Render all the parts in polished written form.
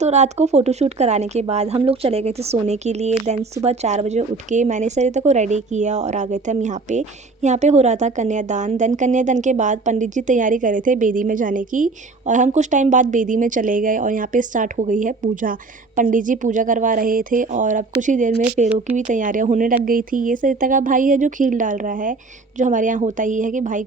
तो रात को फ़ोटोशूट कराने के बाद हम लोग चले गए थे सोने के लिए। देन सुबह 4 बजे उठ के मैंने सरिता को रेडी किया और आ गए थे हम यहाँ पे। यहाँ पे हो रहा था कन्यादान। देन कन्यादान के बाद पंडित जी तैयारी कर रहे थे बेदी में जाने की और हम कुछ टाइम बाद बेदी में चले गए और यहाँ पे स्टार्ट हो गई है पूजा। पंडित जी पूजा करवा रहे थे और अब कुछ ही देर में फेरों की भी तैयारियाँ होने लग गई थी। ये सरिता का भाई है जो खील डाल रहा है। जो हमारे यहाँ होता ही है कि भाई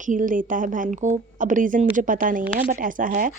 खील देता है बहन को। अब रीज़न मुझे पता नहीं है बट ऐसा है।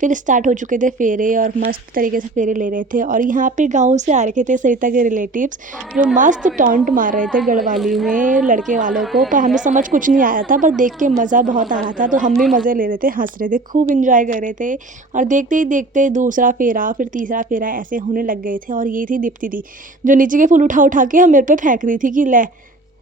फिर स्टार्ट हो चुके थे फेरे और मस्त तरीके से फेरे ले रहे थे और यहाँ पे गांव से आ रखे थे सरिता के रिलेटिव्स जो मस्त टॉन्ट मार रहे थे गढ़वाली में लड़के वालों को। पर हमें समझ कुछ नहीं आया था पर देख के मज़ा बहुत आ रहा था तो हम भी मज़े ले रहे थे, हंस रहे थे, खूब इंजॉय कर रहे थे। और देखते ही देखते दूसरा फेरा फिर तीसरा फेरा ऐसे होने लग गए थे। और ये थी दीप्ति दी जो नीचे के फूल उठा उठा के हम मेरे पे फेंक रही थी कि ले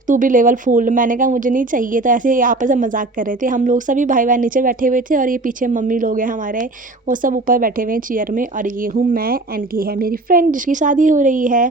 तू भी लेवल फूल। मैंने कहा मुझे नहीं चाहिए। तो ऐसे आपस में मजाक कर रहे थे हम लोग। सभी भाई बहन नीचे बैठे हुए थे और ये पीछे मम्मी लोग हैं हमारे, वो सब ऊपर बैठे हुए हैं चेयर में। और ये हूँ मैं एंड ये है मेरी फ्रेंड जिसकी शादी हो रही है।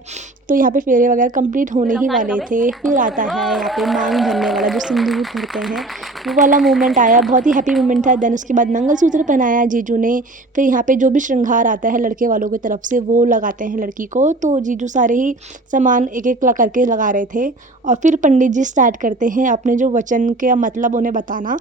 तो यहाँ पे फेरे वगैरह कंप्लीट होने ही वाले थे। फिर आता है यहाँ पे मांग भरने वाला जो सिंदूर भरते हैं वो वाला मोमेंट आया। बहुत ही हैप्पी मोमेंट था। देन उसके बाद मंगलसूत्र पहनाया जीजू ने। फिर यहाँ पे जो भी श्रृंगार आता है लड़के वालों की तरफ से वो लगाते हैं लड़की को। तो जीजू सारे ही सामान एक एक करके लगा रहे थे और फिर पंडित जी स्टार्ट करते हैं अपने जो वचन के मतलब उन्हें बताना।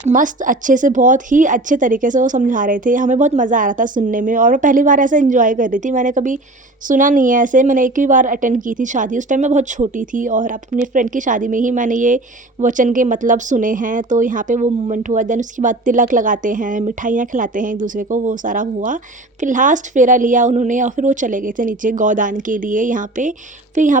मस्त अच्छे से बहुत ही अच्छे तरीके से वो समझा रहे थे। हमें बहुत मज़ा आ रहा था सुनने में और मैं पहली बार ऐसा एंजॉय कर रही थी। मैंने कभी सुना नहीं है ऐसे। मैंने एक ही बार अटेंड की थी शादी, उस टाइम मैं बहुत छोटी थी और अपने फ्रेंड की शादी में ही मैंने ये वचन के मतलब सुने हैं। तो यहाँ पे वो मोमेंट हुआ। देन उसके बाद तिलक लगाते हैं, मिठाइयाँ खिलाते हैं एक दूसरे को, वो सारा हुआ। फिर लास्ट फेरा लिया उन्होंने और फिर वो चले गए थे नीचे गौदान के लिए यहाँ पे। फिर यहाँ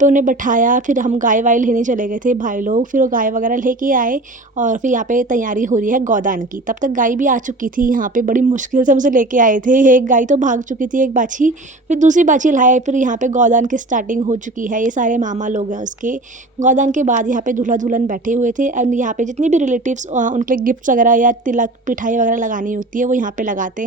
पे उन्हें बैठाया। फिर हम गाय वाय लेने चले गए थे भाई लोग। फिर वो गाय वगैरह लेके आए और फिर यहाँ पे तैयारी हो रही है गौदान की। तब तक गाय भी आ चुकी थी यहाँ पे, बड़ी मुश्किल से हमसे लेके आए थे। एक गाय तो भाग चुकी थी, एक बाछी, फिर दूसरी बाछी लाए। फिर यहाँ पे गौदान की स्टार्टिंग हो चुकी है। ये सारे मामा लोग हैं उसके। गौदान के बाद यहाँ पे दूल्हा दुल्हन बैठे हुए थे एंड यहाँ पे जितनी भी रिलेटिव्स उनके गिफ्ट्स वगैरह या तिलक मिठाई वगैरह लगानी होती है वो यहाँ पे लगाते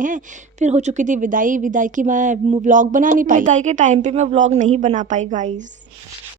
हैं। फिर हो चुकी थी विदाई। विदाई की मैं व्लॉग बना नहीं पाई। विदाई के टाइम पे मैं व्लॉग नहीं बना पाई गाइस।